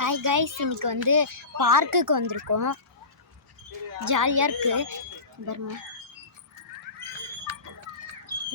Hi guys, இன்னைக்கு வந்து பார்க்குக்கு வந்திருக்கோம். ஜாலியாக இருக்குது பாருங்க.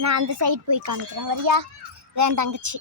நான் அந்த சைடு போய் காமிக்கிறேன், வரியா? என் தங்கச்சி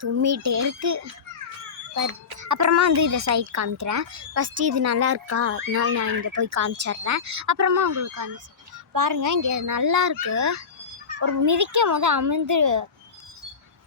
தும்மிகிட்டே இருக்கு. அப்புறமா வந்து இதை சைடு காமிக்கிறேன். ஃபஸ்ட்டு இது நல்லா இருக்கா, அதனால நான் இங்கே போய் காமிச்சிட்றேன். அப்புறமா உங்களுக்கு காமிச்சு பாருங்கள். இங்கே நல்லா இருக்குது. ஒரு மிதிக்கும் போது அமிர்ந்து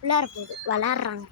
உள்ளார போகுது, விளாட்றாங்க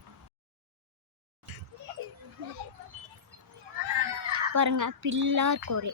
பாருங்க. பில்லார் கோரே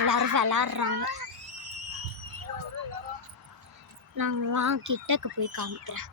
எல்லாரும் விளாட்றாங்க. நாங்கள் கிட்டக்கு போய் காமிக்கிறேன்.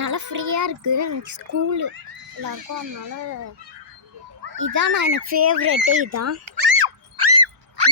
நல்லா ஃப்ரீயாக இருக்குது. எனக்கு ஸ்கூலு எல்லாருக்கும், அதனால இதான் எனக்கு ஃபேவரெட்டே. இதான்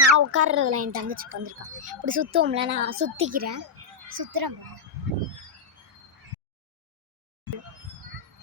நான் உட்கார்றதுல என் தங்கச்சி வந்திருக்கான். இப்படி சுற்றுவோம்ல, நான் சுற்றிக்கிறேன், சுற்றுறேன்.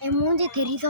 என் மூஞ்சி தெரியுதோ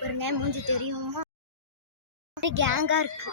பாருங்க, மூஞ்சி தெரியுமா? கேங்காக இருக்கு.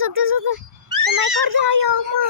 சுத்து சுத்து மயக்கம். ஐயோ அம்மா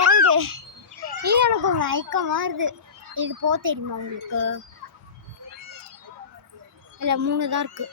இறங்கு. எனக்கு மயக்கமாக வருது. இது தெரியுமா உங்களுக்கு? இல்லை, 3 தான் இருக்கு.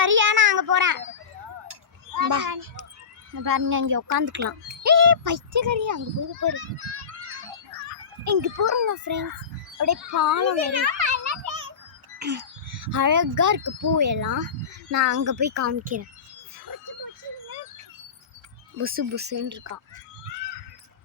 வரியா? நான் அங்கே போகிறேன். பாருங்க, இங்கே உட்காந்துக்கலாம். பைத்தியக்காரி அங்கே போய் பாரு. இங்கே போகிறோங்க ஃப்ரெண்ட்ஸ். அப்படியே பாலம் மாரி அழகாக இருக்குது பூவெல்லாம். நான் அங்கே போய் காமிக்கிறேன். புசு புசுன்னு இருக்கான்.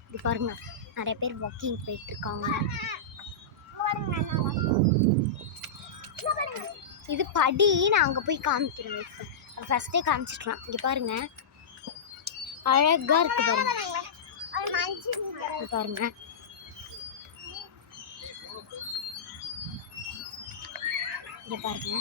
இது பாருங்க, நிறைய பேர் வாக்கிங் போயிட்டுருக்காங்க. இது படி. நான் அங்கே போய் காமிக்கிறேன். ஃபஸ்ட்டே காமிச்சிக்கலாம். இங்கே பாருங்க, அழகாக இருக்குது பாருங்க. பாருங்க, இங்கே பாருங்க.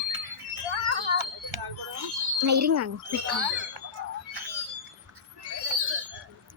இருங்க, அங்கே போய்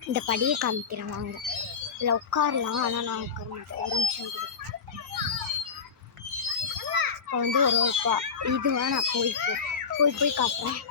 இந்த படியை காமிக்கிறேன் வாங்க. இதில் உட்காரலாம், ஆனால் நான் உட்கார மாட்டேன். ஒரு நிமிஷம் கூட. இப்போ வந்து ஒரு இதுவாக நான் போய் காட்டுறேன்.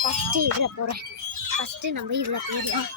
ஃபஸ்ட்டு இதில் போகிறேன். ஃபஸ்ட்டு நம்ம இதில் போயிடலாம்.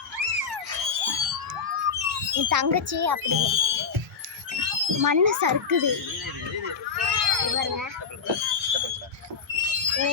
என் தங்கச்சி அப்படி மண்ணை சறுக்குது பாருங்க.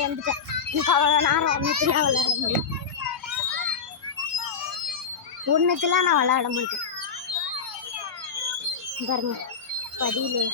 வந்துட்டேன். எனக்கு அவ்வளோ நேரம் ஒன்றுத்துலாம் விளையாட முடியும். ஒன்றுத்துலாம் நான் விளையாட மாட்டேன். பாருங்க, படியிலே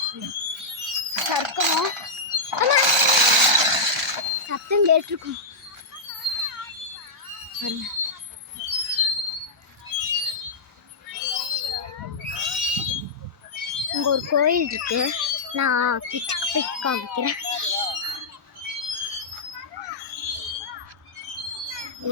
சறுக்கணும். சத்தம் கேட்டிருக்கோம் பாருங்க. இங்கே ஒரு கோயில் இருக்கு. நான் கிட்டக்கு போய் காமிக்கிறேன்.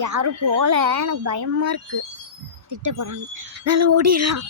யாரும் போல, எனக்கு பயமா இருக்கு. திட்ட போறாங்க. நல்லா ஓடிடலாம்.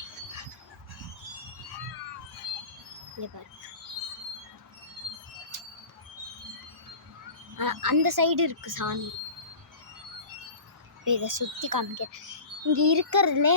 அந்த சைடு இருக்கு சாமி. இதை சுற்றி காமிக்கிறேன். இங்கே இருக்கிறதுல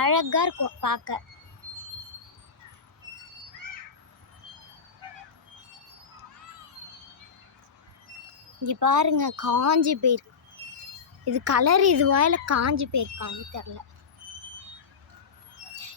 அழகா இருக்கும் பார்க்க. இங்கே பாருங்க, காஞ்சி போயிருக்கு. இது கலர் இதுவா இல்லை காஞ்சி போயிருக்கான்னு தெரில.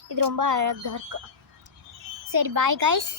இது ரொம்ப அழகாக இருக்கு. சரி, பாய் கைஸ்.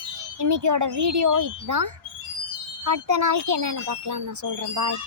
இன்னைக்கோட வீடியோ இதுதான். அடுத்த நாளைக்கு என்னென்ன பார்க்கலாம் நான் சொல்கிறேன். பாய்.